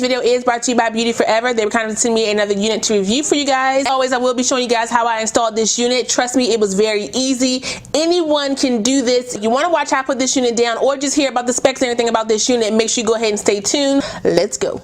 today's video is brought to you by Beauty Forever. They were kind of sending me another unit to review for you guys. As always, I will be showing you guys how I installed this unit. Trust me, it was very easy. Anyone can do this. If you want to watch how I put this unit down or just hear about the specs and everything about this unit, make sure you go ahead and stay tuned. Let's go.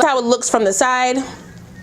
How it looks from the side, and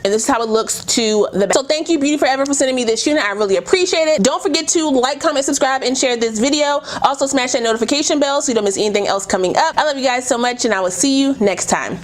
this is how it looks to the back. So thank you Beauty Forever for sending me this unit. I really appreciate it. Don't forget to like, comment, subscribe, and share this video. Also smash that notification bell so you don't miss anything else coming up. I love you guys so much, and I will see you next time.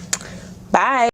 Bye.